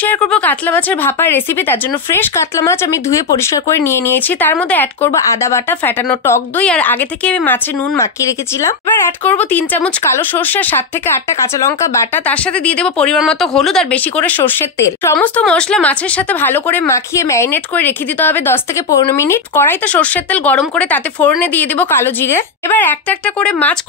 Share করবো কাতলা মাছের ভাপার রেসিপি। তার জন্য ফ্রেশ কাতলা মাছ আমি ধুয়ে পরিষ্কার করে নিয়ে নিয়েছি। তার মধ্যে অ্যাড করবো আদা বাটা, ফ্যাটানো টক দই, আর আগে থেকে আমি মাছে নুন মাখিয়ে রেখেছিলাম। এবার অ্যাড করবো 3 চামচ কালো সর্ষে, 7 থেকে 8টা কাঁচা লঙ্কা বাটা। তার সাথে দিয়ে দেবো পরিমাণ মতো হলুদ আর বেশি করে সর্ষের তেল। সমস্ত মশলা মাছের সাথে ভালো করে মাখিয়ে ম্যারিনেট করে রেখে দিতে হবে 10 থেকে 15 মিনিট। কড়াইতে সর্ষের তেল গরম করে তাতে ফোড়নে দিয়ে দেবো কালো জিরে। এবার একটা একটা করে মাছ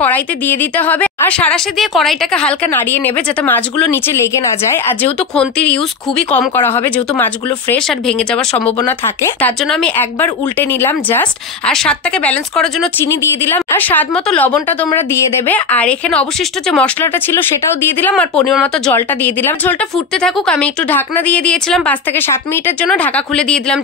কড়াইতে দিয়ে দিতে হবে আর সারাশে দিয়ে কড়াইটাকে হালকা নাড়িয়ে নেবে যাতে মাছগুলো নিচে লেগে না যায়। আর যেহেতু খুন্তির ইউজ খুবই কম করা হবে, যেহেতু মাছগুলো ফ্রেশ আর ভেঙে যাওয়ার সম্ভাবনা থাকে, তার জন্য আমি একবার উল্টে নিলাম জাস্ট। আর স্বাদটাকে ব্যালেন্স করার জন্য চিনি দিয়ে দিলাম আর স্বাদ মতো লবণটা তোমরা দিয়ে দেবে। আর এখানে অবশিষ্ট যে মশলাটা ছিল সেটাও দিয়ে দিলাম আর পরিমাণ মতো জলটা দিয়ে দিলাম। ঝোলটা ফুটতে থাকুক, আমি একটু ঢাকনা দিয়ে দিয়েছিলাম 5 থেকে 7 মিনিটের জন্য। ঢাকা খুলে দিয়ে দিলাম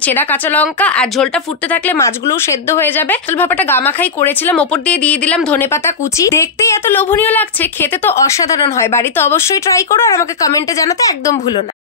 চেরা কাঁচা লঙ্কা। আর ঝোলটা ফুটতে থাকলে মাছগুলোও সেদ্ধ হয়ে যাবে। ভাপাটা গামাখাই করেছিলাম, ওপর দিয়ে দিলাম ধনেপাতা কুচি। দেখতেই এত লোভনীয় লাগছে, খেতে তো অসাধারণ হয়। বাড়িতে অবশ্যই ট্রাই করো আর আমাকে কমেন্টে জানাতে একদম ভুলো না।